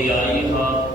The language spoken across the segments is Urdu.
وضيائها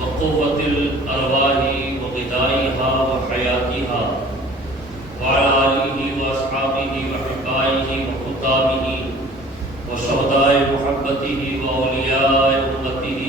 وقوة الأرواح وغذائها وحياتها وعلى آله وأصحابه وأحبائه وخدامه وشهداء محبته وأولياء أمته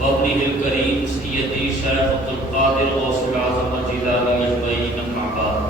وابنه الكريم سيدي شيخ عبد القادر غوث الأعظم الجيلاني أجمعين أما بعد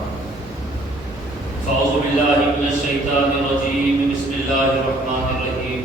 فأعوذ بالله من الشيطان الرجيم بسم الله الرحمن الرحيم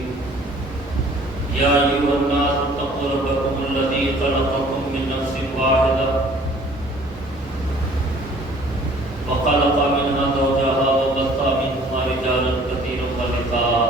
يا أيها الناس اتقوا ربكم الذي خلقكم من نفس واحدة وخلق منها زوجها وبث منهما رجالا كثيرا ونساء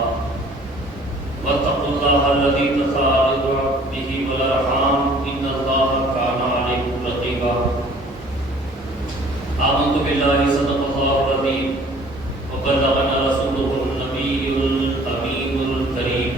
واتقوا الله الذي تساءلون به والأرحام إن الله كان عليكم رقيبا آمنت بالله صدق الله العظيم وبلغنا رسوله النبي الأمين الكريم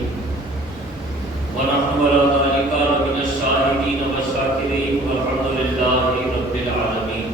ونحن على ذلك من الشاهدين والشاكرين والحمد لله رب العالمين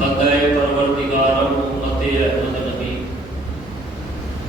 قدر پروردگارم امت احمد نبی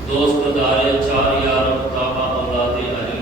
دوست دار چار یارم تابع اولاد علی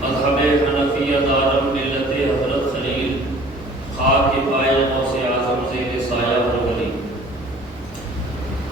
مذہب حنفیہ دارم ملت حضرت خلیل خاک پائے غوث اعظم زیر سایہ اور ولی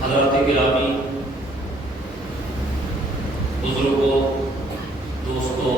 حضرات گرامی بزرگوں دوستوں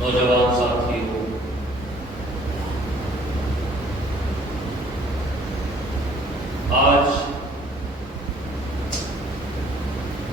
نوجوان ساتھیوں آج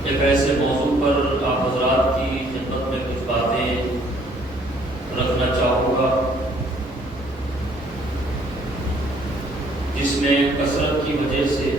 ایک ایسے موضوع پر آپ حضرات کی خدمت میں کچھ باتیں رکھنا چاہوں گا جس میں کثرت کی وجہ سے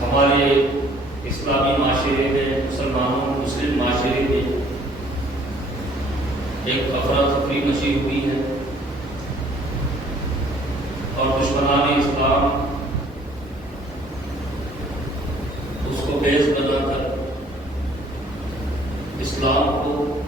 ہمارے اسلامی معاشرے میں مسلم معاشرے میں ایک افراتفری مچی ہوئی ہے اور دشمنان اسلام اس کو بیس بنا کر اسلام کو،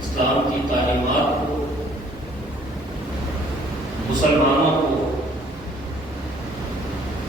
اسلام کی تعلیمات کو، مسلمانوں کو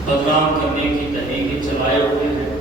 بدنام کرنے کی تحریکیں چلائے ہوئے ہیں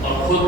اور خود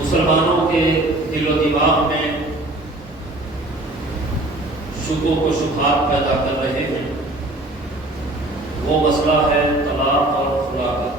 مسلمانوں کے دل و دماغ میں شبہوں کو شبہات پیدا کر رہے ہیں۔ وہ مسئلہ ہے طلاق اور خلا کا۔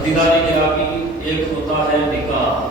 عزیزان گرامی، ایک ہوتا ہے نکاح،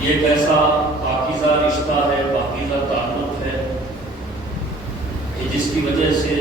یہ ایک ایسا پاکیزہ رشتہ ہے، پاکیزہ تعلق ہے کہ جس کی وجہ سے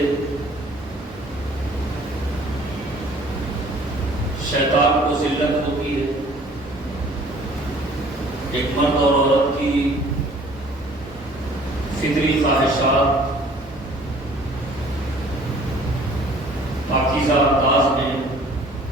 شیطان کو ذلت ہوتی ہے۔ ایک مرد اور عورت کی فطری خواہشات پاکیزہ انداز میں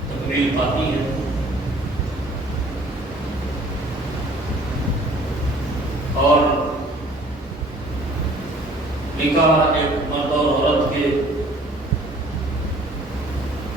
تکمیل پاتی ہیں اور نکاح ایک مرد اور عورت کے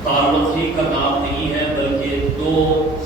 تعلق ہی کا نام نہیں ہے، بلکہ دو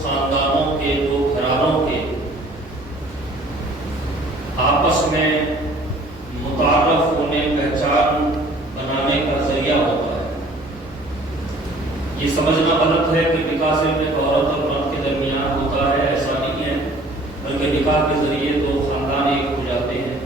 خاندانوں کے، دو گھرانوں کے آپس میں متعارف ہونے، پہچان بنانے کا ذریعہ ہوتا ہے۔ یہ سمجھنا غلط ہے کہ نکاح صرف ایک عورت اور مرد کے درمیان ہوتا ہے، ایسا نہیں ہے، بلکہ نکاح کے ذریعے دو خاندان ایک ہو جاتے ہیں،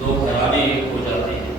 دو گھرانے ایک ہو جاتے ہیں،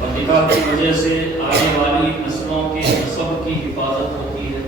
اور نکاح کی وجہ سے آنے والی نسلوں کے نسب کی حفاظت ہوتی ہے،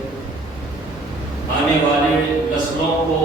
آنے والے نسلوں کو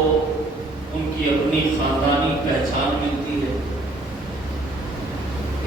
ان کی اپنی خاندانی پہچان ملتی ہے۔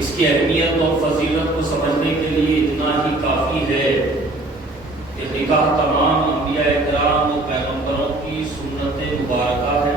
اس کی اہمیت اور فضیلت کو سمجھنے کے لیے اتنا ہی کافی ہے کہ نکاح تمام انبیاء کرام و پیغمبروں کی سنت مبارکہ ہے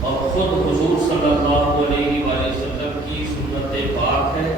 اور خود حضور صلی اللہ علیہ وآلہ وسلم کی سنت پاک ہے۔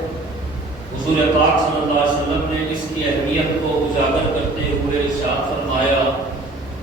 حضور پاک صلی اللہ علیہ وسلم نے اس کی اہمیت کو اجاگر کرتے ہوئے ارشاد فرمایا،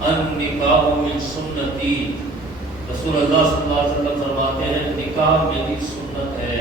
النکاح من سنتی، رسول اللہ صلی اللہ علیہ وسلم فرماتے ہیں نکاح میری سنت ہے۔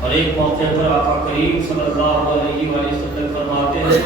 اور ایک موقع پر آقا کریم صلی اللہ علیہ وآلہ وسلم فرماتے ہیں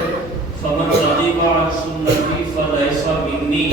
فمن رغب عن سنتی فلیس منی،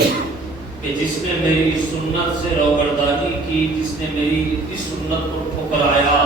کہ جس نے میری سنت سے روگردانی کی، جس نے میری اس سنت کو ٹھکرایا،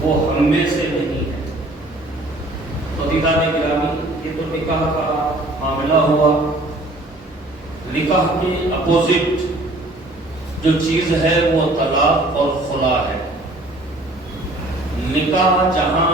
وہ ہم میں سے نہیں ہے۔ تو دیدان گرامی، یہ تو نکاح کا معاملہ ہوا۔ نکاح کے اپوزٹ جو چیز ہے وہ طلاق اور خلا ہے۔ نکاح جہاں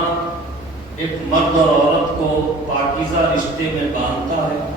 ایک مرد اور عورت کو پاکیزہ رشتے میں باندھتا ہے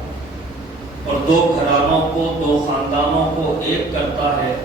اور دو گھرانوں کو، دو خاندانوں کو ایک کرتا ہے،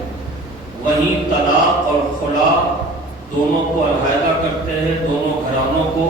وہیں طلاق اور خلا دونوں کو علیحدہ کرتے ہیں، دونوں گھرانوں کو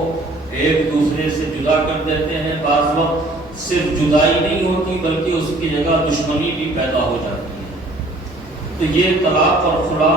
ایک دوسرے سے جدا کر دیتے ہیں۔ بعض وقت صرف جدائی نہیں ہوتی بلکہ اس کی جگہ دشمنی بھی پیدا ہو جاتی ہے۔ تو یہ طلاق اور خلا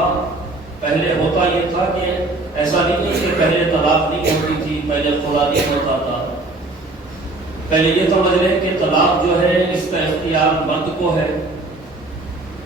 پہلے ہوتا یہ تھا کہ ایسا نہیں ہے کہ پہلے طلاق نہیں ہوتی تھی، پہلے خلا نہیں ہوتا تھا۔ پہلے یہ سمجھ لیں کہ طلاق جو ہے اس کا اختیار مرد کو ہے،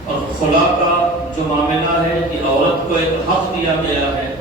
اور خلا کا جو معاملہ ہے کہ عورت کو ایک حق دیا گیا ہے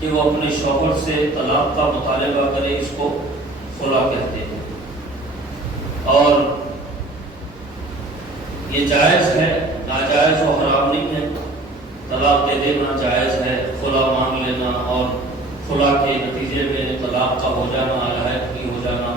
کہ وہ اپنے شوہر سے طلاق کا مطالبہ کرے، اس کو خلا کہتے ہیں۔ اور یہ جائز ہے، ناجائز و حرام نہیں ہے۔ طلاق دے دینا جائز ہے، خلا مانگ لینا اور خلا کے نتیجے میں طلاق کا ہو جانا، علیحدگی ہو جانا،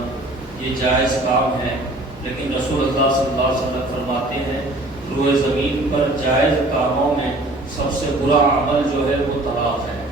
یہ جائز کام ہے۔ لیکن رسول اللہ صلی اللہ علیہ وسلم فرماتے ہیں روئے زمین پر جائز کاموں میں سب سے برا عمل جو ہے وہ طلاق ہے۔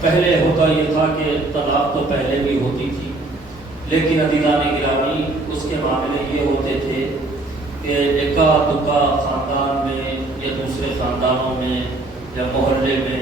پہلے ہوتا یہ تھا کہ طلاق تو پہلے بھی ہوتی تھی، لیکن عزیزان گرامی اس کے معاملے یہ ہوتے تھے کہ اکا دکا خاندان میں یا دوسرے خاندانوں میں یا محلے میں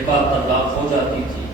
اکا طلاق ہو جاتی تھی،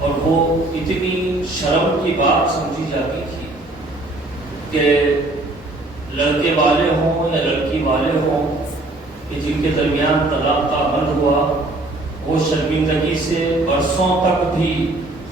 اور وہ اتنی شرم کی بات سمجھی جاتی تھی کہ لڑکے والے ہوں یا لڑکی والے ہوں کہ جن کے درمیان طلاق کا عمل ہوا، وہ شرمندگی سے برسوں تک بھی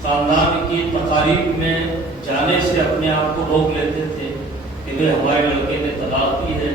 خاندان کی تقاریب میں جانے سے اپنے آپ کو روک لیتے تھے کہ بھئی ہمارے لڑکے نے طلاق دی ہے،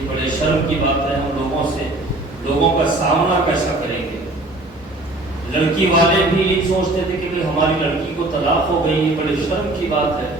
یہ بڑے شرم کی بات ہے، ہم لوگوں کا سامنا کیسا کریں گے۔ لڑکی والے بھی یہ سوچتے تھے کہ بھئی ہماری لڑکی کو طلاق ہو گئی، یہ بڑے شرم کی بات ہے،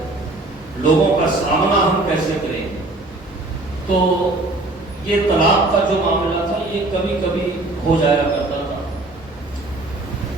لوگوں کا سامنا ہم کیسے کریں گے۔ تو یہ طلاق کا جو معاملہ تھا یہ کبھی کبھی ہو جایا کرتا تھا،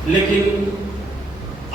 لیکن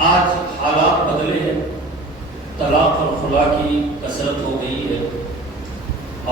آج حالات بدلے ہیں، طلاق اور خلا کی کثرت ہو گئی ہے،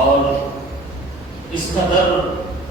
اور اس قدر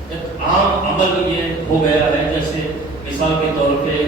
ایک عام عمل یہ ہو گیا ہے، جیسے مثال کے طور پہ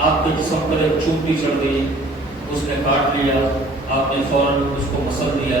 آپ کے جسم پر ایک چونٹی چڑھ گئی، اس نے کاٹ لیا، آپ نے فوراً اس کو مسل دیا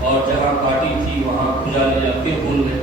اور جہاں کاٹی تھی وہاں کھجا لیا، پھر بھول گئے۔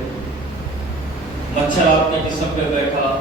مچھر آپ کے جسم پہ بیٹھا،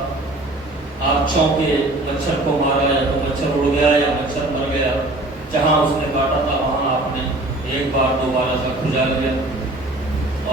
آپ چونکے، مچھر کو مارا یا تو مچھر اڑ گیا یا مچھر مر گیا، جہاں اس نے کاٹا تھا وہاں آپ نے ایک بار دوبارہ سے کھجا لیا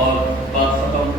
اور بات ختم۔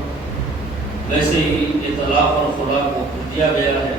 ویسے ہی یہ طلاق اور خلا کو دیا گیا ہے۔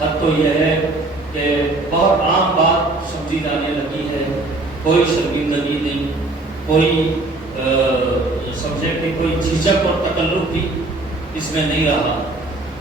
حد تو یہ ہے کہ بہت عام بات سمجھی جانے لگی ہے، کوئی شرمندگی نہیں، کوئی سمجھے کہ کوئی جھجک اور تکلف بھی اس میں نہیں رہا۔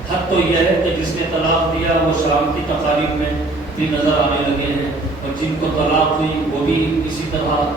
حد تو یہ ہے کہ جس نے طلاق دیا وہ شام کی تقاریب میں بھی نظر آنے لگے ہیں، اور جن کو طلاق ہوئی وہ بھی اسی طرح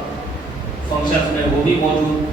فنکشن میں وہ بھی موجود۔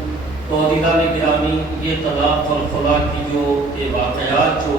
تو عزیزان گرامی، یہ طلاق اور خلا کی جو یہ واقعات جو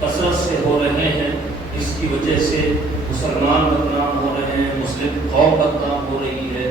کثرت سے ہو رہے ہیں، اس کی وجہ سے مسلمان بدنام ہو رہے ہیں، مسلم قوم بدنام ہو رہی ہے،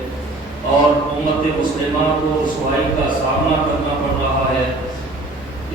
اور امت مسلمہ کو رسوائی کا سامنا کرنا پڑ رہا ہے،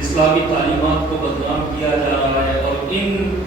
اسلامی تعلیمات کو بدنام کیا جا رہا ہے، اور ان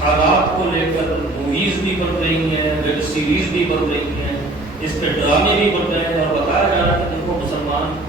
حالات کو لے کر موویز بھی بن رہی ہیں، ویب سیریز بھی بن رہی ہیں، اس پہ ڈرامے بھی بن رہے ہیں، اور بتایا جا رہا ہے کہ دیکھو مسلمان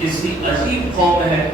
کسی عجیب قوم ہے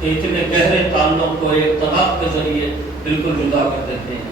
کہ اتنے گہرے تعلق کو ایک طلاق کے ذریعے بالکل جدا کر دیتے ہیں۔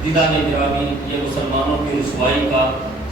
عزیزان گرامی، یہ مسلمانوں کی رسوائی کا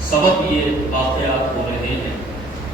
سبب یہ واقعات ہو رہے ہیں۔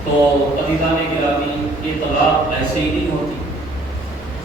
تو عزیزان گرامی، یہ طلاق ایسے ہی نہیں ہوتی،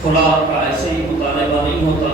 خلا کا ایسے ہی مطالبہ نہیں ہوتا،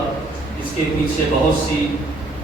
اس کے پیچھے بہت سی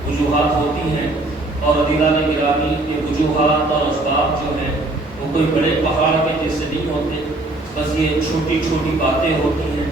وجوہات ہوتی ہیں، اور عزیزان گرامی یہ وجوہات اور اسباب جو ہیں وہ کوئی بڑے پہاڑ کے جیسے نہیں ہوتے، بس یہ چھوٹی چھوٹی باتیں ہوتی ہیں۔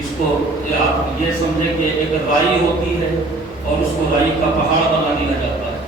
اس کو آپ یہ سمجھیں کہ ایک رائی ہوتی ہے اور اس کو رائی کا پہاڑ بنا دیا جاتا ہے۔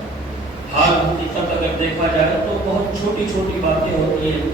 حال حقیقت اگر دیکھا جائے تو بہت چھوٹی چھوٹی باتیں ہوتی ہیں،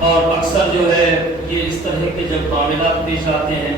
اور اکثر جو ہے یہ اس طرح کے جب معاملات پیش آتے ہیں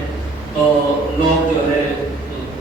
تو لوگ جو ہے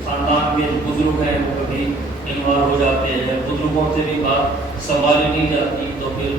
خاندان کے بزرگ ہیں وہ کبھی انوالو ہو جاتے ہیں، بزرگوں سے بھی بات سنبھالی نہیں جاتی تو پھر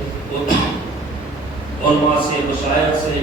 علماء سے، مشائخ سے،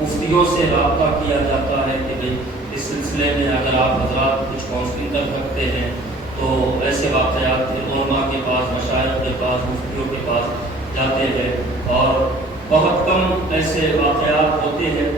مفتیوں سے رابطہ کیا جاتا ہے کہ بھئی اس سلسلے میں اگر آپ حضرات کچھ کاؤنسلنگ کر سکتے ہیں تو ایسے واقعات علماء کے پاس، مشائخ کے پاس، مفتیوں کے پاس جاتے ہیں، اور بہت کم ایسے واقعات ہوتے ہیں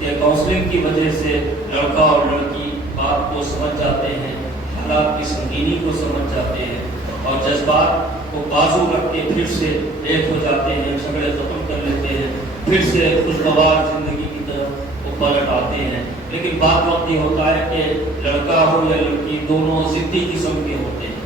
کہ کاؤنسلنگ کی وجہ سے لڑکا اور لڑکی بات کو سمجھ جاتے ہیں، حالات کی سنگینی کو سمجھ جاتے ہیں اور جذبات کو بازو رکھ کے پھر سے ایک ہو جاتے ہیں، جھگڑے ختم کر لیتے ہیں، پھر سے خوشگوار زندگی کی طرف وہ پلٹ آتے ہیں۔ لیکن بات وقت یہ ہوتا ہے کہ لڑکا ہو یا لڑکی دونوں ضدی قسم کے ہوتے ہیں،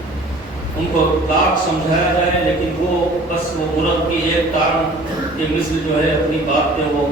ان کو طاق سمجھایا جائے لیکن وہ بس وہ مرغ کی ایک ٹانگ کے مثل جو ہے اپنی بات پہ وہ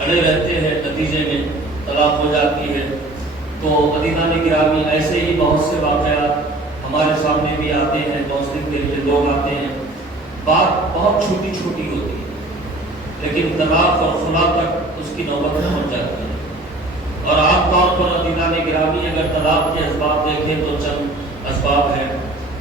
اڑے رہتے ہیں، نتیجے میں طلاق ہو جاتی ہے۔ تو عزیزان گرامی ایسے ہی بہت سے واقعات ہمارے سامنے بھی آتے ہیں، کاؤنسلنگ کے لیے لوگ آتے ہیں، بات بہت چھوٹی چھوٹی ہوتی ہے لیکن طلاق اور خلا تک اس کی نوبت پہنچ جاتی ہے۔ اور عام طور پر عزیزان گرامی اگر طلاق کے اسباب دیکھیں تو چند اسباب ہیں۔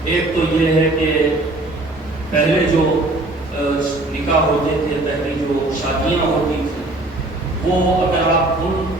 ایک تو یہ ہے کہ پہلے جو نکاح ہوتے تھے، پہلے جو شادیاں ہوتی تھیں، وہ اگر آپ ان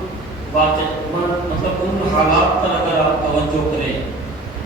مطلب ان حالات پر اگر آپ توجہ کریں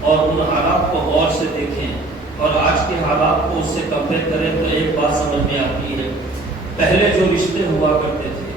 اور ان حالات کو غور سے دیکھیں اور آج کے حالات کو اس سے کمپیئر کریں تو ایک بات سمجھ میں آتی ہے۔ پہلے جو رشتے ہوا کرتے تھے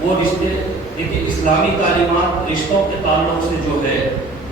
وہ رشتے، لیکن اسلامی تعلیمات رشتوں کے تعلق سے جو ہے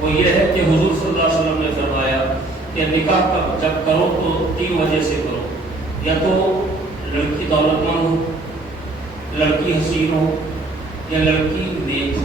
وہ یہ ہے کہ حضور صلی اللہ علیہ وسلم نے فرمایا کہ نکاح جب کرو تو 3 وجہ سے کرو، یا تو لڑکی دولت مند ہو، لڑکی حسین ہو، یا لڑکی نیک ہو۔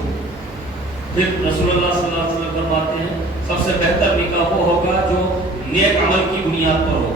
پھر رسول اللہ صلی اللہ علیہ وسلم فرماتے ہیں سب سے بہتر نکاح وہ ہوگا جو نیک عمل کی بنیاد پر ہو،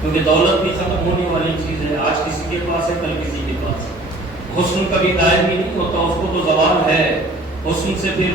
کیونکہ دولت بھی ختم ہونے والی چیز ہے، آج کسی کے پاس ہے کل کسی کے پاس ہے۔ حسن کبھی دائمی نہیں ہوتا، اس کو تو زوال ہے، حسن سے پھر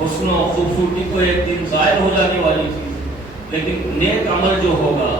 حسن و خوبصورتی کو ایک دن ظاہر ہو جانے والی چیز ہے، لیکن نیک عمل جو ہوگا،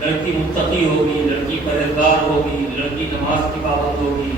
لڑکی متقی ہوگی، لڑکی پرہیزگار ہوگی، لڑکی نماز کی پابند ہوگی،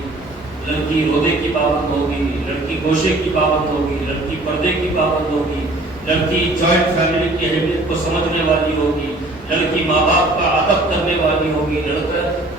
لڑکی روزے کی پابند ہوگی، لڑکی گوشے کی پابند ہوگی، لڑکی پردے کی پابند ہوگی، لڑکی جوائنٹ فیملی کی اہمیت کو سمجھنے والی ہوگی، لڑکی ماں باپ کا ادب کرنے والی ہوگی،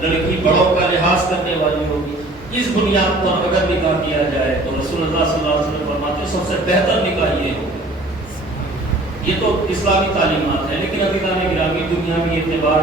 لڑکی بڑوں کا لحاظ کرنے والی ہوگی۔ اس بنیاد پر اگر نکاح کیا جائے تو رسول اللہ صلی اللہ علیہ وسلم فرماتے ہیں سب سے بہتر نکاح یہ ہوگا۔ یہ تو اسلامی تعلیمات ہے، لیکن عزیزان گرامی دنیاوی اعتبار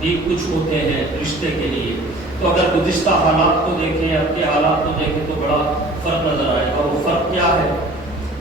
بھی کچھ ہوتے ہیں رشتے کے لیے۔ تو اگر گزشتہ حالات کو دیکھیں، اب کے حالات کو دیکھیں تو بڑا فرق نظر آئے گا۔ وہ فرق کیا ہے؟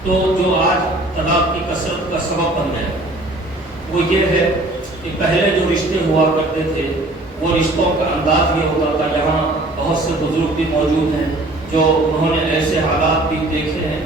تو جو آج طلاق کی کثرت کا سبب بن ہے وہ یہ ہے کہ پہلے جو رشتے ہوا کرتے تھے وہ رشتوں کا انداز یہ ہوتا تھا۔ یہاں بہت سے بزرگ بھی موجود ہیں جو انہوں نے ایسے حالات بھی دیکھے ہیں،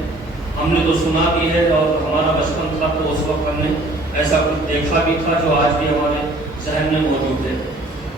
ہم نے تو سنا بھی ہے اور ہمارا بچپن تھا تو اس وقت ہم نے ایسا کچھ دیکھا بھی تھا جو آج بھی ہمارے ذہن میں موجود ہے۔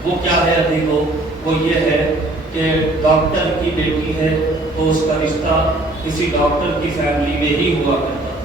وہ کیا ہے عزیزو؟ وہ یہ ہے کہ ڈاکٹر کی بیٹی ہے تو اس کا رشتہ کسی ڈاکٹر کی فیملی میں ہی ہوا کرتا تھا۔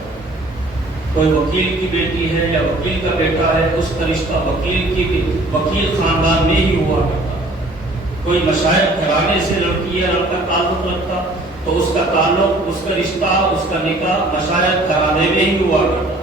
کوئی وکیل کی بیٹی ہے یا وکیل کا بیٹا ہے، اس کا رشتہ وکیل خاندان میں ہی ہوا کرتا تھا۔ کوئی مشائخ گھرانے سے لڑکی یا لڑکا تعلق رکھتا تو اس کا تعلق، اس کا رشتہ، اس کا نکاح مشائخ گھرانے میں ہی ہوا کرتا۔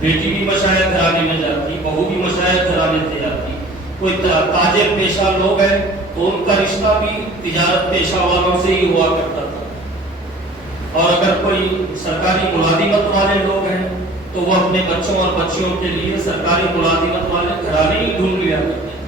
بیٹی بھی مشائخ گھرانے میں جاتی، بہو بھی مشائخ گھرانے سے جاتی۔ کوئی تاجر پیشہ لوگ ہیں تو ان کا رشتہ بھی تجارت پیشہ والوں سے ہی ہوا کرتا تھا۔ اور اگر کوئی سرکاری ملازمت والے لوگ ہیں تو وہ اپنے بچوں اور بچیوں کے لیے سرکاری ملازمت والے گھرانے ہی ڈھونڈ لیا کرتے ہیں۔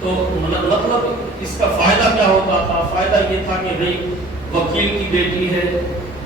تو مطلب اس کا فائدہ کیا ہوتا تھا؟ فائدہ یہ تھا کہ بھئی وکیل کی بیٹی ہے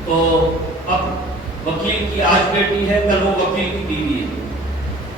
تو اب وکیل کی آج بیٹی ہے، کل وہ وکیل کی بیوی ہے،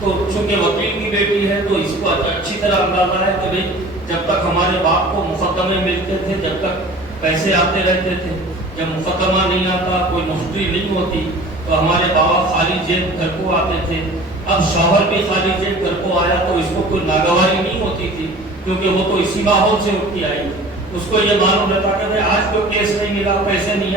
تو چونکہ وکیل کی بیٹی ہے تو اس کو اچھی طرح اندازہ ہے کہ بھئی جب تک ہمارے باپ کو مقدمے ملتے تھے، جب تک پیسے آتے رہتے تھے، جب مقدمہ نہیں آتا، کوئی مفتی نہیں ہوتی تو ہمارے بابا خالی جیب گھر کو آتے تھے۔ اب شوہر بھی خالی جیب گھر کو آیا تو اس کو کوئی ناگواری نہیں ہوتی تھی، کیونکہ وہ تو اسی ماحول سے اٹھ کے آئی تھی۔ اس کو یہ معلوم رہتا کہ آج تو کیس نہیں ملا، پیسے نہیں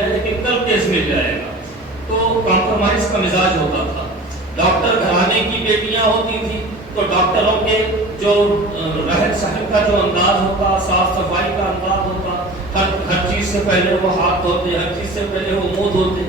آئے، لیکن کل کیس مل جائے گا۔ تو کمپرومائز کا مزاج ہوتا تھا۔ ڈاکٹر گھرانے کی بیٹیاں ہوتی تھی تو ڈاکٹروں کے جو رہن سہن کا جو انداز ہوتا، صاف صفائی کا انداز ہوتا، ہر چیز سے پہلے وہ ہاتھ دھوتے، ہر چیز سے پہلے وہ منہ دھوتے،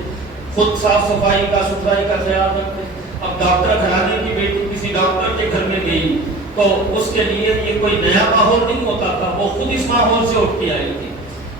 خود صاف صفائی کا ستھرائی کا خیال رکھتے۔ اب ڈاکٹر گھرانے کی بیٹی کسی ڈاکٹر کے گھر میں گئی تو اس کے لیے یہ کوئی نیا ماحول نہیں ہوتا تھا، وہ خود اس ماحول سے اٹھ کے آئی تھی۔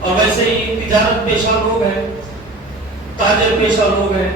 اور ویسے ہی تجارت پیشہ لوگ ہیں، تاجر پیشہ لوگ ہیں،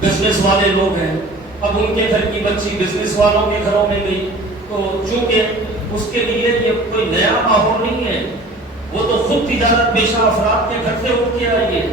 بزنس والے لوگ ہیں، اب ان کے گھر کی بچی بزنس والوں کے گھروں میں گئی تو چونکہ اس کے لیے یہ کوئی نیا ماحول نہیں ہے، وہ تو خود تجارت پیشہ افراد کے گھر سے اٹھ کے آئی ہے،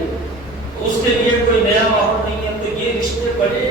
اس کے لیے کوئی نیا ماحول نہیں ہے۔ تو یہ رشتے بڑے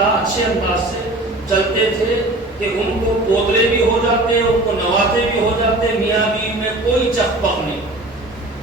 اچھے انداز سے چلتے تھے کہ ان کو پوترے بھی ہو جاتے، ان کو نوازے بھی ہو جاتے، میاں بیوی میں کوئی چکپک نہیں،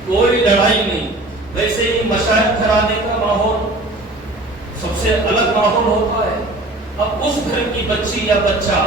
کوئی لڑائی نہیں۔ ویسے ہی مشائخ گھرانے کا ماحول سب سے الگ ماحول ہوتا ہے۔ اب اس گھر کی بچی یا بچہ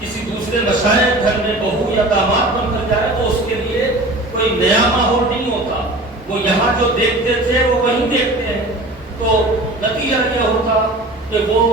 کسی دوسرے مشائخ گھر میں بہو یا داماد بن کر جائے تو اس کے لیے کوئی نیا ماحول نہیں ہوتا، وہ یہاں جو دیکھتے تھے وہ وہیں دیکھتے ہیں، تو نتیجہ کیا ہوتا کہ وہ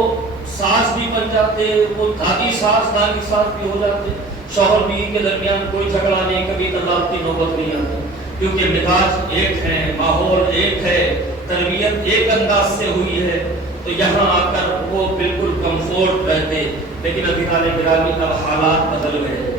ساس بھی بن جاتے، وہ دادی ساس نانی ساس بھی ہو جاتے، شوہر بیوی کے درمیان کوئی جھگڑا نہیں، کبھی طلاق کی نوبت نہیں آتی، کیونکہ مزاج ایک ہے، ماحول ایک ہے، تربیت ایک انداز سے ہوئی ہے، تو یہاں آ کر وہ بالکل کمفورٹ رہتے۔ لیکن عزیزان گرامی اب حالات بدل گئے۔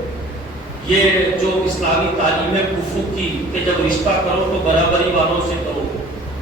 یہ جو اسلامی تعلیم کفو کی کہ جب رشتہ کرو تو برابری والوں سے کرو،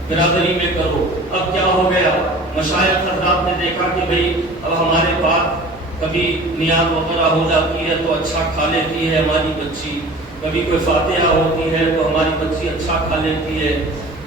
برادری میں کرو، اب کیا ہو گیا؟ مشائخ حضرات نے دیکھا کہ بھئی اب ہمارے پاس کبھی نیاز وغیرہ ہو جاتی ہے تو اچھا کھا لیتی ہے ہماری بچی، کبھی کوئی فاتحہ ہوتی ہے تو ہماری بچی اچھا کھا لیتی ہے،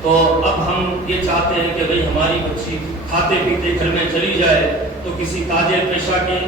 تو اب ہم یہ چاہتے ہیں کہ بھئی ہماری بچی کھاتے پیتے گھر میں چلی جائے، تو کسی تاجر پیشہ کے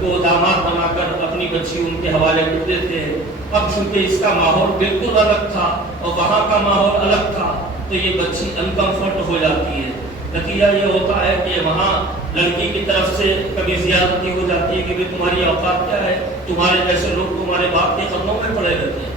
کو داماد بنا کر اپنی بچی ان کے حوالے کر دیتے ہیں۔ اب چونکہ اس کا ماحول بالکل الگ تھا اور وہاں کا ماحول الگ تھا تو یہ بچی انکمفرٹ ہو جاتی ہے۔ نتیجہ یہ ہوتا ہے کہ وہاں لڑکی کی طرف سے کبھی زیادتی ہو جاتی ہے کہ بھئی تمہاری اوقات کیا ہے، تمہارے جیسے لوگ تمہارے باپ کے قدموں میں پڑے رہتے ہیں۔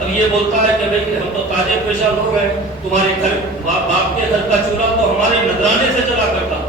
اب یہ بولتا ہے کہ بھئی ہم تو تاجر پیشہ لوگ ہیں، تمہارے گھر باپ کے گھر کا چولہا تو ہمارے نذرانے سے چلا کرتا،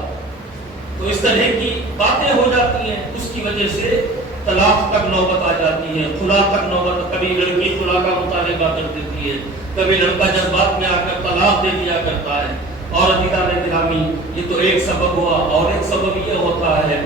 تو اس طرح کی باتیں ہو جاتی ہیں۔ اس کی وجہ سے طلاق تک نوبت آ جاتی ہے، خلا تک نوبت، کبھی لڑکی خلا کا مطالبہ کر دیتی ہے، کبھی لڑکا جذبات میں آ کر طلاق دے دیا کرتا ہے۔ اور عزیزان گرامی یہ تو ایک سبب ہوا، اور ایک سبب یہ ہوتا ہے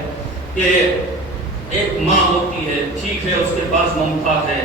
کہ ایک ماں ہوتی ہے، ٹھیک ہے، اس کے پاس ممتا ہے،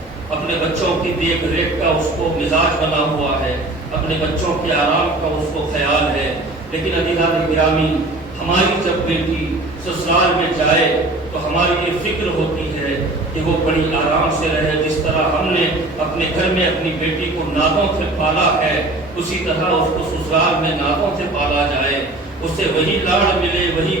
اپنے بچوں کی دیکھ ریکھ کا اس کو مزاج بنا ہوا ہے، اپنے بچوں کے آرام کا اس کو خیال ہے، لیکن عزیزان گرامی ہماری جب بیٹی سسرال میں جائے تو ہماری یہ فکر ہوتی ہے کہ وہ بڑی آرام سے رہے، جس طرح ہم نے اپنے گھر میں اپنی بیٹی کو نازوں سے پالا ہے اسی طرح اس کو سسرال میں نازوں سے پالا جائے، اسے وہی لاڑ ملے، وہی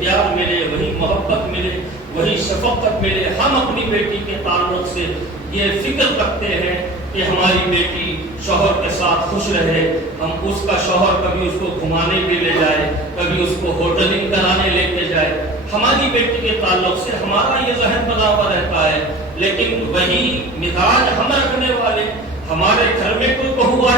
پیار ملے، وہی محبت ملے، وہی شفقت ملے۔ ہم اپنی بیٹی کے تعلق سے یہ فکر رکھتے ہیں کہ ہماری بیٹی شوہر کے ساتھ خوش رہے، ہم اس کا شوہر کبھی اس کو گھمانے بھی لے جائے، کبھی اس کو ہوٹلنگ کرانے لے کے جائے، ہماری بیٹی کے تعلق سے ہمارا یہ ذہن بنا ہوا رہتا ہے۔ لیکن وہی مزاج ہم رکھنے والے، ہمارے گھر میں کوئی بہو آ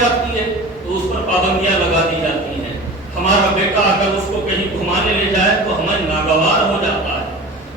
جاتی ہے تو اس پر پابندیاں لگا دی جاتی ہیں، ہمارا بیٹا اگر اس کو کہیں گھمانے لے جائے تو ہمیں ناگوار ہو جاتا ہے،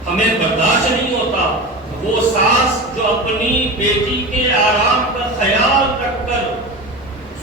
ہمیں برداشت نہیں ہوتا۔ وہ ساس جو اپنی بیٹی کے آرام کا خیال رکھ کر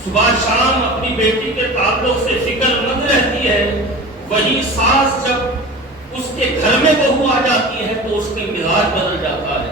صبح شام اپنی بیٹی کے تعلق سے فکر مند رہتی ہے، وہی ساس جب اس کے گھر میں بہو آ جاتی ہے تو اس کے مزاج بدل جاتا ہے،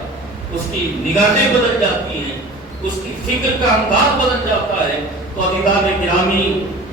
اس کی نگاہیں بدل جاتی ہیں، اس کی فکر کا انداز بدل جاتا ہے۔ تو عزیزان گرامی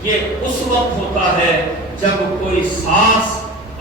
یہ اس وقت ہوتا ہے جب کوئی ساس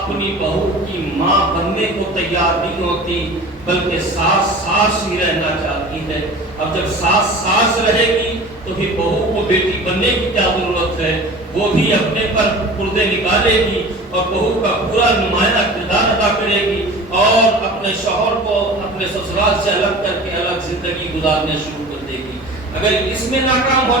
اپنی بہو کی ماں بننے کو تیار نہیں ہوتی، بلکہ ساس ساس ہی رہنا چاہتی ہے۔ اب جب ساس ساس رہے گی تو پھر بہو کو بیٹی بننے کی کیا ضرورت ہے، وہ بھی اپنے پر پردے نکالے گی اور بہو کا پورا نمایاں کردار ادا کرے گی اور اپنے شوہر کو اپنے سسرال سے الگ کر کے الگ زندگی گزارنے شروع کر دے گی۔ اگر اس میں ناکام ہو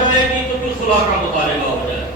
جائے گی تو پھر خلا کا مطالبہ ہو جائے،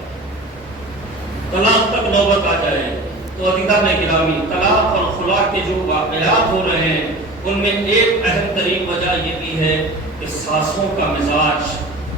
طلاق تک نوبت آ جائے۔ تو عزیزان گرامی طلاق اور خلا کے جو واقعات ہو رہے ہیں ان میں ایک اہم ترین وجہ یہ بھی ہے کہ ساسوں کا مزاج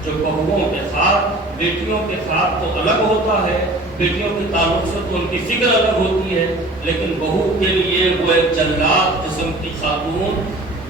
جو بہوؤں کے ساتھ بیٹیوں کے ساتھ تو الگ ہوتا ہے، بیٹیوں کے تعلق سے تو ان کی فکر الگ ہوتی ہے، لیکن بہو کے لیے وہ ایک جلاد قسم کی خاتون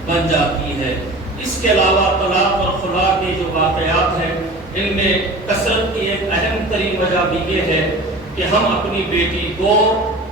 بن جاتی ہے۔ اس کے علاوہ طلاق اور خلا کے جو واقعات ہیں ان میں کثرت کی ایک اہم ترین وجہ بھی یہ ہے کہ ہم اپنی بیٹی کو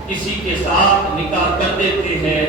کسی کے ساتھ نکاح کر دیتے ہیں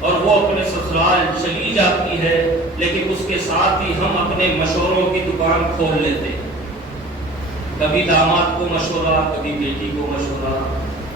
اور وہ اپنے سسرال چلی جاتی ہے، لیکن اس کے ساتھ ہی ہم اپنے مشوروں کی دکان کھول لیتے ہیں۔ کبھی داماد کو مشورہ، کبھی بیٹی کو مشورہ،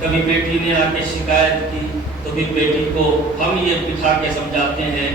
کبھی بیٹی نے آ کے شکایت کی تو پھر بیٹی کو ہم یہ بٹھا کے سمجھاتے ہیں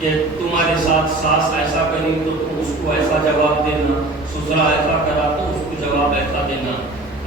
کہ تمہارے ساتھ ساس ایسا کری تو تم اس کو ایسا جواب دینا، سسرا ایسا کرا تو اس کو جواب ایسا دینا۔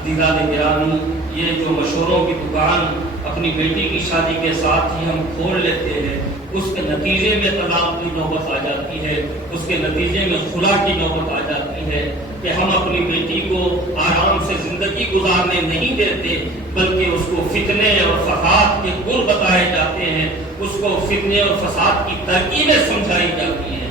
عزیزان گرامی، یہ جو مشوروں کی دکان اپنی بیٹی کی شادی کے ساتھ ہی ہم کھول لیتے ہیں، اس کے نتیجے میں طلاق کی نوبت آ جاتی ہے، اس کے نتیجے میں خلا کی نوبت آ جاتی ہے کہ ہم اپنی بیٹی کو آرام سے زندگی گزارنے نہیں دیتے، بلکہ اس کو فتنے اور فساد کے گر بتائے جاتے ہیں، اس کو فتنے اور فساد کی ترکیبیں سمجھائی جاتی ہیں۔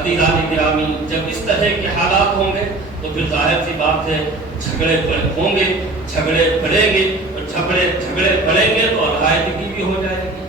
عزیزان گرامی، جب اس طرح کے حالات ہوں گے تو پھر ظاہر سی بات ہے جھگڑے ہوں گے، جھگڑے بڑھیں گے، اور جھگڑے بڑھیں گے تو علیحدگی بھی ہو جائے گی۔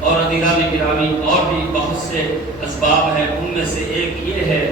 اور عزیزان گرامی، اور بھی بہت سے اسباب ہیں، ان میں سے ایک یہ ہے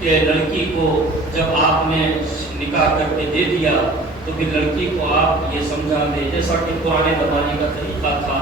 کہ لڑکی کو جب آپ نے نکاح کر کے دے دیا تو پھر لڑکی کو آپ یہ سمجھا دیں، جیسا کہ پرانے زمانے کا طریقہ تھا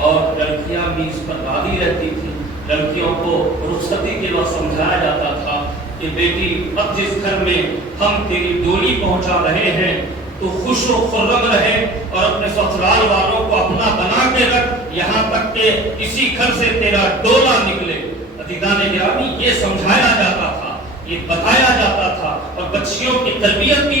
اور لڑکیاں بھی اس پر راضی رہتی تھیں، لڑکیوں کو رخصتی کے وقت سمجھایا جاتا تھا کہ بیٹی اب جس گھر میں ہم تیری ڈولی پہنچا رہے ہیں تو خوش و خرم رہے اور اپنے سسرال والوں کو اپنا بنا کے رکھ، یہاں تک کہ کسی گھر سے تیرا ڈولا نکلے۔ عزیزان گرامی، یہ سمجھایا جاتا تھا، یہ بتایا جاتا تھا، اور بچیوں کی تربیت بھی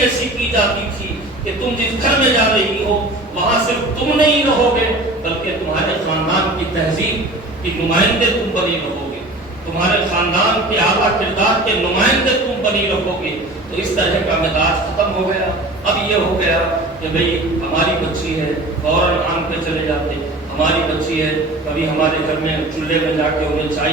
ایسی کی جاتی تھی کہ تم جس گھر میں جا رہی ہو وہاں صرف تم نہیں رہو گے بلکہ تمہارے خاندان کی تہذیب کی نمائندے تم بنی رہو گے، تمہارے خاندان کے اعلیٰ کردار کے نمائندے تم بنی رہو گے۔ تو اس طرح کا مزاج ختم ہو گیا۔ اب یہ ہو گیا کہ بھئی ہماری بچی ہے، فوراً آن پہ چلے جاتے، ہماری بچی ہے، کبھی ہمارے گھر میں چولہے میں جا کے انہیں چائے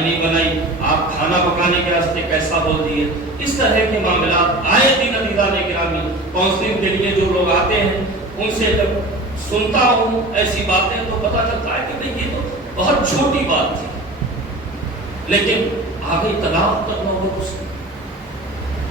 نہیں بنائی، آپ کھانا پکانے کے راستے کیسا بول دیے۔ اس طرح کے معاملات آئے دن عزیزان گرامی کاؤنسلنگ کے لیے جو لوگ آتے ہیں ان سے جب سنتا ہوں ایسی باتیں تو پتہ چلتا ہے کہ بھئی یہ تو بہت چھوٹی بات تھی، لیکن آگے طلاق تک نوبت اس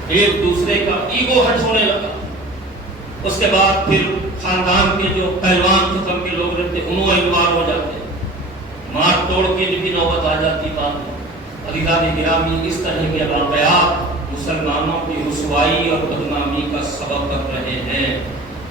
ایک دوسرے کا ایگو ہٹ ہونے لگا۔ اس کے بعد پھر خاندان کے جو پہلوان قسم کے لوگ رہتے انہوں انوار ہو جاتے، مار توڑ کے بھی نوبت آ جاتی بات میں۔ عزیزان گرامی، اس طرح کے واقعات مسلمانوں کی رسوائی اور بدنامی کا سبب بن رہے ہیں۔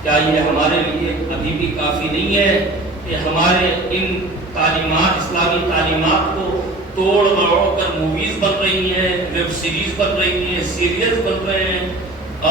کیا یہ ہمارے لیے ابھی بھی کافی نہیں ہے کہ ہمارے ان تعلیمات، اسلامی تعلیمات کو توڑ مروڑ کر موویز بن رہی ہیں، ویب سیریز بن رہی ہیں، سیریلز بن رہے ہیں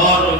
اور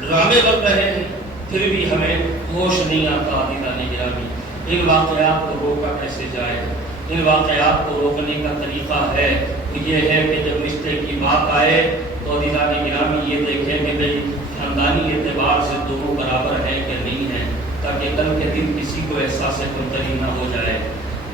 ڈرامے بن رہے ہیں، پھر بھی ہمیں ہوش نہیں آتا؟ عزیزان گرامی، ان واقعات کو روکا کیسے جائے؟ ان واقعات کو روکنے کا طریقہ ہے یہ ہے کہ جب رشتے کی بات آئے تو عزیزان گرامی یہ دیکھیں کہ بھئی خاندانی اعتبار سے دونوں برابر ہے کہ نہیں ہے، تاکہ کل کے دن کسی کو احساس کمتری نہ ہو جائے۔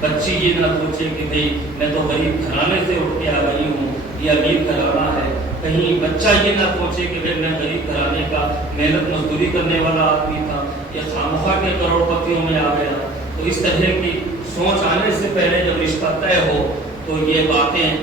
بچی یہ نہ سوچے کہ بھئی میں تو غریب گھرانے سے اٹھ کے آ گئی ہوں، یہ امیر گھرانہ ہے۔ کہیں بچہ یہ نہ سوچے کہ بھئی میں غریب گھرانے کا محنت مزدوری کرنے والا آدمی تھا، یہ خامخواہ کے کروڑ پتیوں میں آ گیا۔ تو اس طرح کی سوچ آنے سے پہلے جب رشتہ طے ہو تو یہ باتیں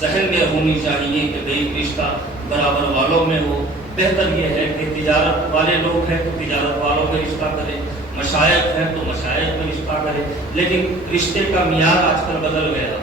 ذہن میں ہونی چاہیے کہ بھئی رشتہ برابر والوں میں ہو۔ بہتر یہ ہے کہ تجارت والے لوگ ہیں تو تجارت والوں میں رشتہ کریں، مشائخ ہیں تو مشائخ میں رشتہ کریں، لیکن رشتے کا معیار آج کل بدل گیا۔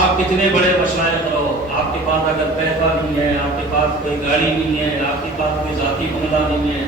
آپ کتنے بڑے مشائخ رہو، آپ کے پاس اگر پیسہ نہیں ہے، آپ کے پاس کوئی گاڑی نہیں ہے، آپ کے پاس کوئی ذاتی بنگلہ نہیں ہے،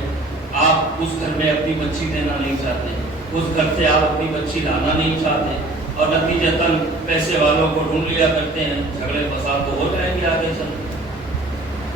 آپ اس گھر میں اپنی بچی دینا نہیں چاہتے، اس گھر سے آپ اپنی بچی لانا نہیں چاہتے، اور نتیجتاً پیسے والوں کو ڈھونڈ لیا کرتے ہیں، جھگڑے فساد تو ہو جائیں گے آگے چل۔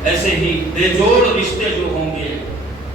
ایسے ہی بے جوڑ رشتے جو ہوں گے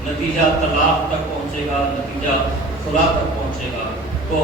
نتیجہ طلاق تک پہنچے گا، نتیجہ خلا تک پہنچے گا۔ تو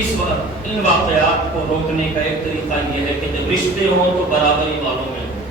اس وقت ان واقعات کو روکنے کا ایک طریقہ یہ ہے کہ جب رشتے ہوں تو برابری والوں میں ہو،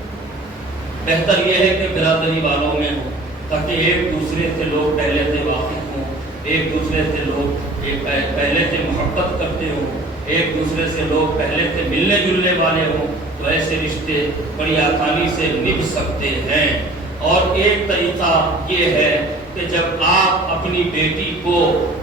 بہتر یہ ہے کہ برادری والوں میں ہو، تاکہ ایک دوسرے سے لوگ پہلے سے واقف ہوں، ایک دوسرے سے لوگ پہلے سے محبت کرتے ہوں، ایک دوسرے سے لوگ پہلے سے ملنے جلنے والے ہوں، تو ایسے رشتے بڑی آسانی سے نبھ سکتے ہیں۔ اور ایک طریقہ یہ ہے کہ جب آپ اپنی بیٹی کو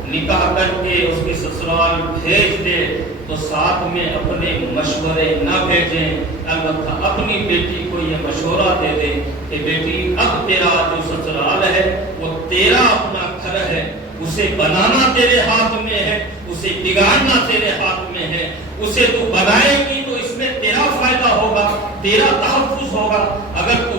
نکاح کر کے اس کے سسرال بھیج دیں تو ساتھ میں اپنے مشورے نہ بھیجیں، البتہ اپنی بیٹی کو یہ مشورہ دے دیں کہ بیٹی اب تیرا جو سسرال ہے وہ تیرا اپنا گھر ہے، اسے بنانا تیرے ہاتھ میں ہے، اسے بگاڑنا تیرے ہاتھ میں ہے، اسے تو بنائے گی تو اس میں تیرا فائدہ ہوگا، تیرا تحفظ ہوگا، اگر تو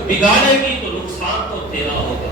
بگاڑے گی تو نقصان تو تیرا ہوگا۔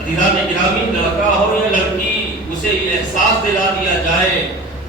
عزیزان گرامی، لڑکا ہو یا لڑکی، اسے یہ احساس دلا دیا جائے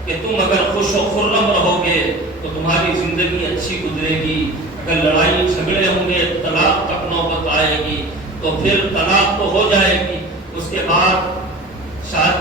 کہ تم اگر خوش و خرم رہو گے تو تمہاری زندگی اچھی گزرے گی، اگر لڑائی جھگڑے ہوں گے، طلاق تک نوبت آئے گی تو پھر طلاق تو ہو جائے گی، اس کے بعد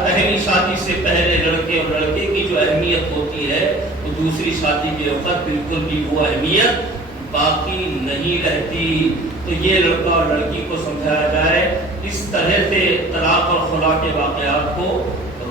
پہلی شادی سے پہلے لڑکے اور لڑکے کی جو اہمیت ہوتی ہے وہ دوسری شادی کے وقت بالکل بھی وہ اہمیت باقی نہیں رہتی۔ تو یہ لڑکا اور لڑکی کو سمجھایا جائے، اس طرح سے طلاق اور خلا کے واقعات کو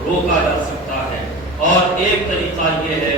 روکا جا سکتا ہے۔ اور ایک طریقہ یہ ہے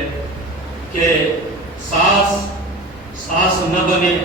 کہ ساس نہ بنے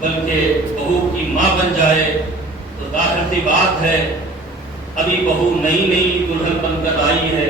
بلکہ بہو کی ماں بن جائے۔ تو ظاہر سی بات ہے، ابھی بہو نئی دلہن بن کر آئی ہے،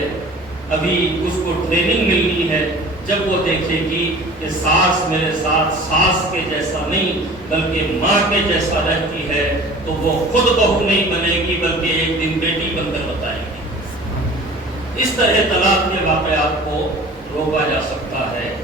ابھی اس کو ٹریننگ ملنی ہے، جب وہ دیکھے گی کہ ساس میرے ساتھ ساس کے جیسا نہیں بلکہ ماں کے جیسا رہتی ہے تو وہ خود بہو نہیں بنے گی بلکہ ایک دن بیٹی بن کر بتائے گی۔ اس طرح طلاق کے واقعات کو روکا جا سکتا ہے۔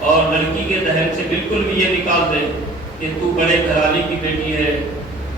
اور لڑکی کے ذہن سے بالکل بھی یہ نکال دے کہ تو بڑے گھرانے کی بیٹی ہے،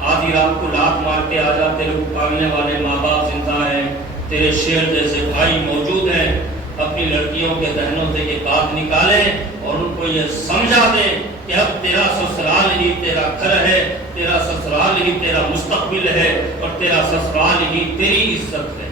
آدھی رات کو لات مار کے آ جا، تیرے کو پالنے والے ماں باپ زندہ ہیں، تیرے شیر جیسے بھائی موجود ہیں۔ اپنی لڑکیوں کے ذہنوں سے یہ بات نکالیں اور ان کو یہ سمجھا دیں کہ اب تیرا سسرال ہی تیرا گھر ہے، تیرا سسرال ہی تیرا مستقبل ہے اور تیرا سسرال ہی تیری عزت ہے۔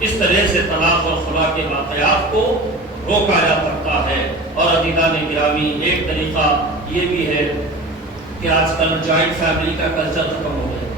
اس طرح سے طلاق اور خلا کے واقعات کو روکا جا سکتا ہے۔ اور عزیزان گرامی، ایک طریقہ یہ بھی ہے کہ آج کل جوائنٹ فیملی کا کلچر ختم ہو گیا۔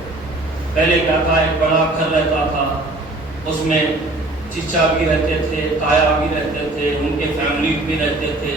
پہلے کیا تھا، ایک بڑا گھر رہتا تھا، اس میں چچا بھی رہتے تھے، تایا بھی رہتے تھے، ان کے فیملی بھی رہتے تھے،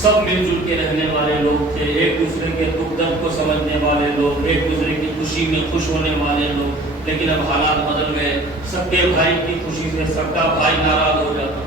سب مل جل کے رہنے والے لوگ تھے، ایک دوسرے کے دکھ درد کو سمجھنے والے لوگ، ایک دوسرے کی خوشی میں خوش ہونے والے لوگ۔ لیکن اب حالات بدل گئے، سگے بھائی کی خوشی سے سگا بھائی ناراض ہو جاتا،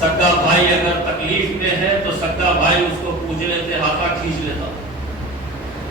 سگا بھائی اگر تکلیف میں ہے تو سگا بھائی اس کو پوجنے سے ہاتھا کھینچ لیتا۔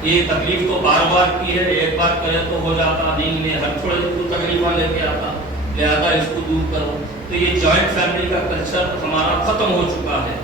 یہ تکلیف تو بار بار کی ہے، ایک بار کرے تو ہو جاتا، نہیں ہر تھوڑے دن کو تکلیفاں لے کے آتا، لہذا اس کو دور کرو۔ تو یہ جوائنٹ فیملی کا کلچر ہمارا ختم ہو چکا ہے۔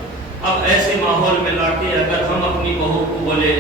اب ایسے ماحول میں لا کے اگر ہم اپنی بہو کو بولے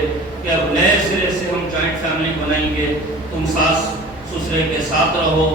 کہ اب نئے سرے سے ہم جوائنٹ فیملی بنائیں گے، تم ساس سسرے کے ساتھ رہو،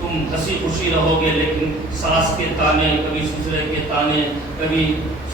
تم ہنسی خوشی رہو گے، لیکن ساس کے تانے، کبھی سسرے کے تانے، کبھی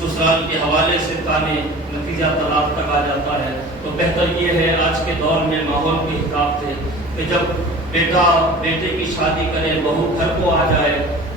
سسرال کے حوالے سے تانے، نتیجہ طلاق تک آ جاتا ہے۔ تو بہتر یہ ہے آج کے دور میں ماحول کے حساب سے کہ جب بیٹا بیٹے کی شادی کرے، بہو گھر کو آ جائے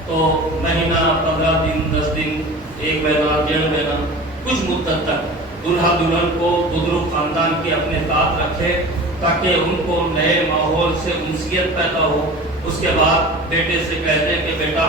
تو مہینہ، 15 دن، 10 دن، 1 مہینہ، 1.5 مہینہ، کچھ مدت تک دلہا دلہن کو بزرگ خاندان کے اپنے ساتھ رکھے تاکہ ان کو نئے ماحول سے انسیت پیدا ہو۔ اس کے بعد بیٹے سے کہہ دیں کہ بیٹا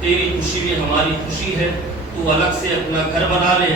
تیری خوشی بھی ہماری خوشی ہے، تو الگ سے اپنا گھر بنا لے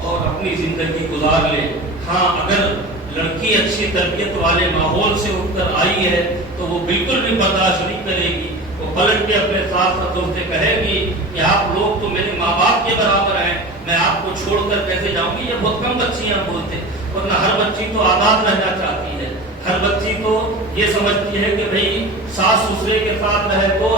اور اپنی زندگی گزار لے۔ ہاں، اگر لڑکی اچھی تربیت والے ماحول سے اٹھ کر آئی ہے تو وہ بالکل بھی برداشت نہیں کرے گی، وہ پلٹ کے اپنے ساتھ سے کہے گی کہ آپ لوگ تو میرے ماں باپ کے برابر ہیں، میں آپ کو چھوڑ کر کیسے جاؤں گی۔ یہ بہت کم بچیاں بولتے، ورنہ ہر بچی تو آزاد رہنا چاہتی ہے، ہر بچی تو یہ سمجھتی ہے کہ بھئی ساس سسرے کے ساتھ رہے تو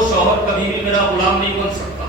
شوہر کبھی بھی میرا غلام نہیں بن سکتا،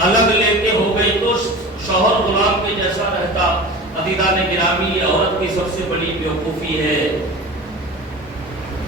الگ لے کے ہو گئی تو شوہر غلام کے جیسا رہتا۔ عزیزان گرامی، یہ عورت کی سب سے بڑی بیوقوفی ہے۔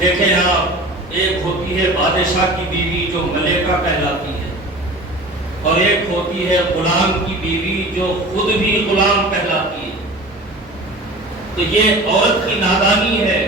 دیکھیں آپ، ایک ہوتی ہے بادشاہ کی بیوی جو ملیکہ کہلاتی ہے، اور ایک ہوتی ہے غلام کی بیوی جو خود بھی غلام کہلاتی ہے۔ تو یہ عورت کی نادانی ہے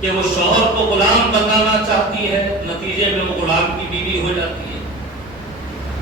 کہ وہ شوہر کو غلام بنانا چاہتی ہے، نتیجے میں وہ غلام کی بیوی ہو جاتی ہے۔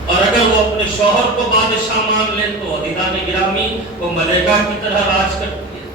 اور اگر وہ اپنے شوہر کو بادشاہ مان لے تو عزیزان گرامی وہ ملیکہ کی طرح راج کرتی ہے۔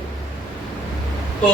تو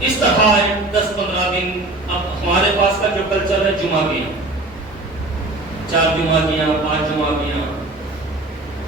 اس طرح 10-15 دن، اب ہمارے پاس کا جو کلچر ہے جمعگیاں، 4 جمعگیاں، 5 جمعگیاں،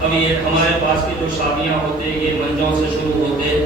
اب یہ ہمارے پاس کی جو شادیاں ہوتے یہ منجوں سے شروع ہوتے،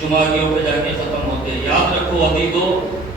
جمعگیوں پہ جا کے ختم ہوتے۔ ہوتے ہیں۔ یاد رکھو عزیزو،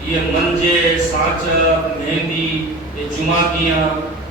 یہ منجے، سانچر، مہندی، یہ جمعگیاں،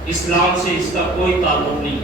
اسلام سے اس کا کوئی تعلق نہیں۔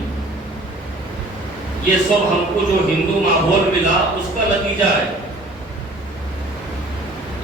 یہ سب ہم کو جو ہندو ماحول ملا اس کا نتیجہ ہے۔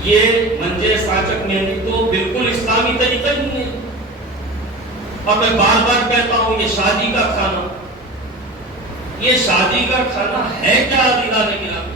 یہ منجے، سانچک، مہندی تو بالکل اسلامی طریقہ نہیں ہے۔ اور میں بار بار کہتا ہوں، یہ شادی کا کھانا، یہ شادی کا کھانا ہے کیا عزیزان گرامی؟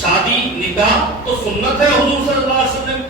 شادی، نکاح تو سنت ہے حضور صلی اللہ علیہ وسلم،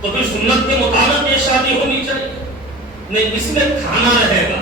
تو پھر سنت کے مطابق یہ شادی ہونی چاہیے، نہیں اس میں کھانا رہے گا۔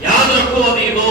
یاد رکھو عزیزو،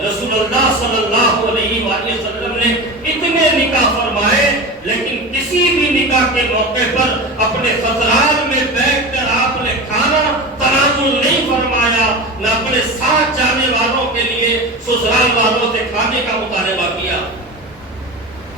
رسول اللہ صلی اللہ علیہ وآلہ وسلم نے اتنے نکاح فرمائے، لیکن کسی بھی نکاح کے موقع پر اپنے سسرال میں بیٹھ کر آپ نے کھانا تناول نہیں فرمایا، نہ اپنے ساتھ جانے والوں کے لیے سسرال والوں سے کھانے کا مطالبہ کیا۔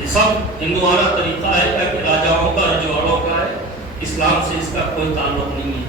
یہ سب ہندوانہ طریقہ ہے کہ راجاؤں کا، رجواڑوں کا ہے، اسلام سے اس کا کوئی تعلق نہیں ہے۔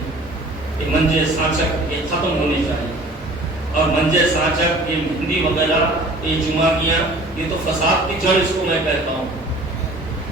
یہ منجے، سانچک یہ ختم ہونے چاہیے، اور منجے، سانچک، یہ مہندی وغیرہ، یہ جمعگیاں، یہ تو فساد کی جڑ اس کو میں کہتا ہوں،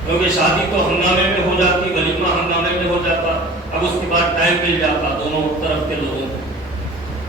کیونکہ شادی تو ہنگامے میں ہو جاتی، ولیمہ ہنگامے میں ہو جاتا، اب اس کے بعد ٹائم مل جاتا دونوں طرف کے لوگوں کو۔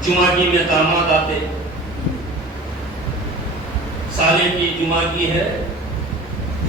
جمعگی میں داماد آتے، سالے کی جمعگی ہے،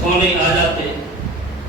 کھونے آ جاتے،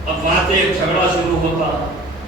اب وہاں سے ایک جھگڑا شروع ہوتا،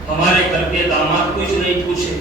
ہمارے گھر کے داماد کچھ نہیں پوچھے،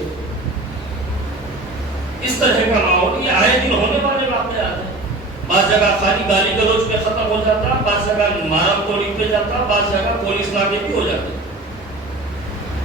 اس طرح کا ماحول یہ آئے دن ہونے والے واقعات ہیں۔ بعض جگہ خالی گالی گلوچ پہ ختم ہو جاتا، بعض جگہ مارم توڑی پہ جاتا، بعض جگہ پولیس ناکے بھی ہو جاتے۔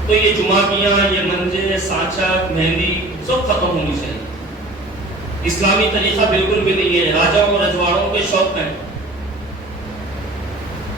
تو یہ جمعگیاں، یہ منجے، سانچک، مہندی سب ختم ہونی چاہیے۔ اسلامی طریقہ بالکل بھی نہیں ہے، راجاؤں اور رجواڑوں کے شوق ہیں۔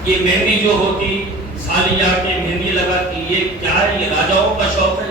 یہ مہندی جو ہوتی، سالی آ کے مہندی لگاتی، یہ کیا ہے؟ یہ راجاؤں کا شوق ہے۔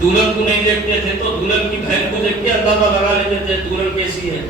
دلہن کو نہیں دیکھتے تھے تو دلہن کی بہن کو دیکھ کے اندازہ لگا لیتے تھے دلہن کیسی ہے۔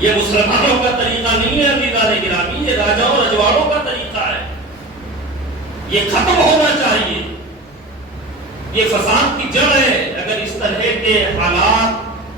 یہ مسلمانوں کا طریقہ نہیں ہے عزیزان گرامی، یہ راجاؤں اور رجواڑوں کا طریقہ ہے، یہ ختم ہونا چاہیے۔ یہ فساد کی جڑ ہے۔ اگر اس طرح کے حالات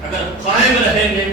اگر قائم رہیں گے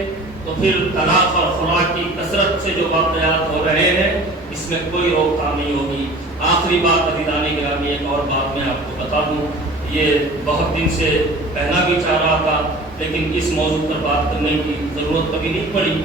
تو پھر طلاق اور خلا کی کثرت سے جو واقعات ہو رہے ہیں اس میں کوئی روک تھام نہیں ہوگی۔ آخری بات عزیزان گرامی، ایک اور بات میں آپ کو بتا دوں، یہ بہت دن سے کہنا بھی چاہ رہا تھا لیکن اس موضوع پر بات کرنے کی ضرورت کبھی نہیں پڑی۔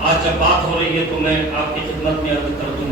آج جب بات ہو رہی ہے تو میں آپ کی خدمت میں عرض کر دوں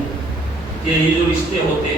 کہ یہ جو رشتے ہوتے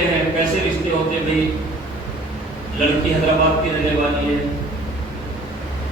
ہیں، کیسے رشتے ہوتے ہیں بھئی؟ لڑکی حیدرآباد کی رہنے والی ہے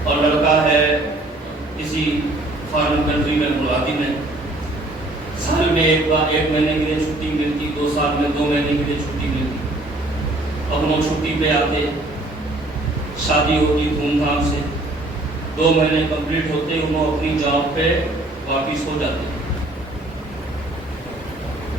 اور لڑکا ہے کسی فارن کنٹری میں ملازم ہے، سال میں ایک بار 1 مہینے کے لیے چھٹی ملتی، 2 سال میں 2 مہینے کے لیے چھٹی ملتی، اب وہ چھٹی پہ آتے، شادی ہوتی دھوم دھام سے، 2 مہینے کمپلیٹ ہوتے انہوں اپنی جاب پہ واپس ہو جاتے۔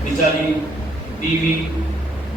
بیچاری بیوی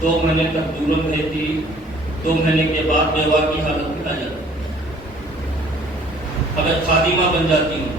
2 مہینے تک دلہن رہتی، 2 مہینے کے بعد بیوہ کی حالت میں آ جاتی، اگر خادمہ بن جاتی ہوں،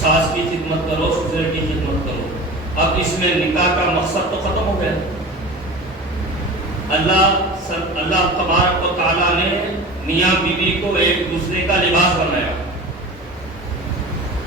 ساس کی خدمت کرو، سسر کی خدمت کرو۔ اب اس میں نکاح کا مقصد تو ختم ہو گیا۔ اللہ تبارک و تعالیٰ نے میاں بیوی کو ایک دوسرے کا لباس بنایا،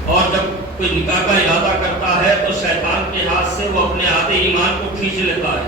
اور جب کوئی نکاح کا ارادہ کرتا ہے تو شیطان کے ہاتھ سے وہ اپنے آدھے ایمان کو کھینچ لیتا ہے،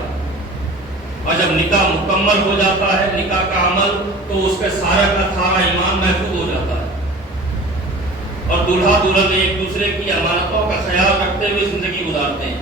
اور جب نکاح مکمل ہو جاتا ہے، نکاح کا عمل، تو اس کا سارا ایمان محفوظ ہو جاتا ہے، اور دلہا دلہن ایک دوسرے کی امانتوں کا خیال رکھتے ہوئے زندگی گزارتے ہیں۔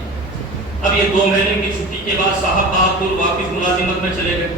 اب یہ 2 مہینے کی چھٹی کے بعد صاحب بہادر واپس ملازمت میں چلے گئے،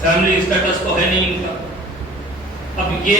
فیملی اسٹیٹس تو ہے نہیں ان کا۔ اب یہ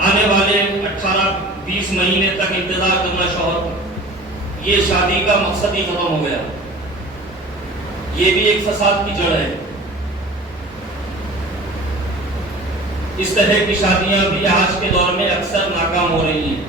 آنے والے 18-20 مہینے تک انتظار کرنا شوہر کا، یہ شادی کا مقصد ہی ختم ہو گیا۔ یہ بھی ایک فساد کی جڑ ہے۔ اس طرح کی شادیاں بھی آج کے دور میں اکثر ناکام ہو رہی ہیں۔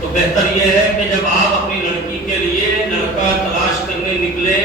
تو بہتر یہ ہے کہ جب آپ اپنی لڑکی کے لیے لڑکا تلاش کرنے نکلے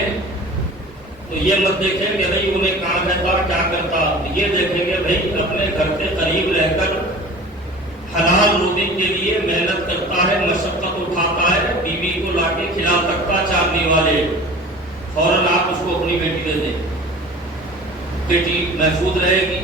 تو یہ مت دیکھیں کہ بھئی انہیں کہاں رہتا، کیا کرتا، یہ دیکھیں گے بھئی اپنے گھر کے قریب رہ کر حلال روزی کے لیے محنت کرتا ہے، مشقت اٹھاتا ہے، بیوی کو لا کے کھلا سکتا چاندنی والے، فوراً آپ اس کو اپنی بیٹی دے دیں، بیٹی محفوظ رہے گی،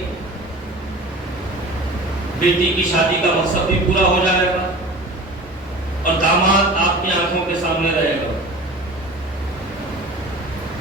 بیٹی کی شادی کا مقصد بھی پورا ہو جائے گا، اور داماد آپ کی آنکھوں کے سامنے رہے گا۔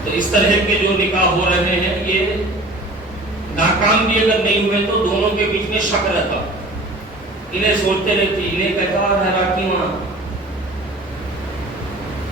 تو اس طرح کے جو نکاح ہو رہے ہیں یہ ناکام بھی اگر نہیں ہوئے تو دونوں کے بیچ میں شک رہتا، انہیں سوچتے رہتی، انہیں کہتا ہے کیوں،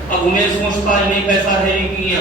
اب انہیں سوچتا انہیں کیسا ہے کیا،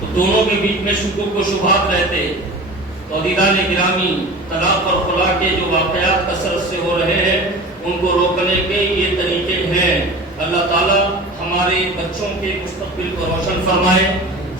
تو دونوں کے بیچ میں شکوک و شبہات رہتے۔ تو عزیزان گرامی، طلاق اور خلا کے جو واقعات کثرت سے ہو رہے ہیں ان کو روکنے کے یہ طریقے ہیں۔ اللہ تعالیٰ ہمارے بچوں کے مستقبل کو روشن فرمائے،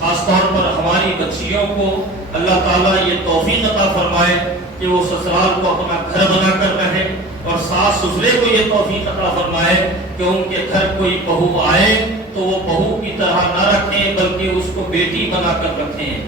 خاص طور پر ہماری بچیوں کو اللہ تعالیٰ یہ توفیق عطا فرمائے کہ وہ سسرال کو اپنا گھر بنا کر رہیں، اور ساس سسرے کو یہ توفیق عطا فرمائے کہ ان کے گھر کوئی بہو آئے تو وہ بہو کی طرح نہ رکھیں بلکہ اس کو بیٹی بنا کر رکھیں۔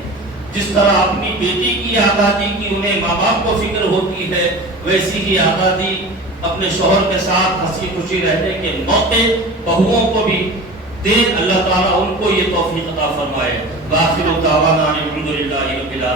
جس طرح اپنی بیٹی کی آزادی کی انہیں ماں باپ کو فکر ہوتی ہے، ویسی ہی آزادی اپنے شوہر کے ساتھ ہنسی خوشی رہنے کے موقع بہوؤں کو بھی دے۔ اللہ تعالیٰ ان کو یہ توفیق عطا فرمائے۔ باخر دعوانا الحمدللہ رب العالمین۔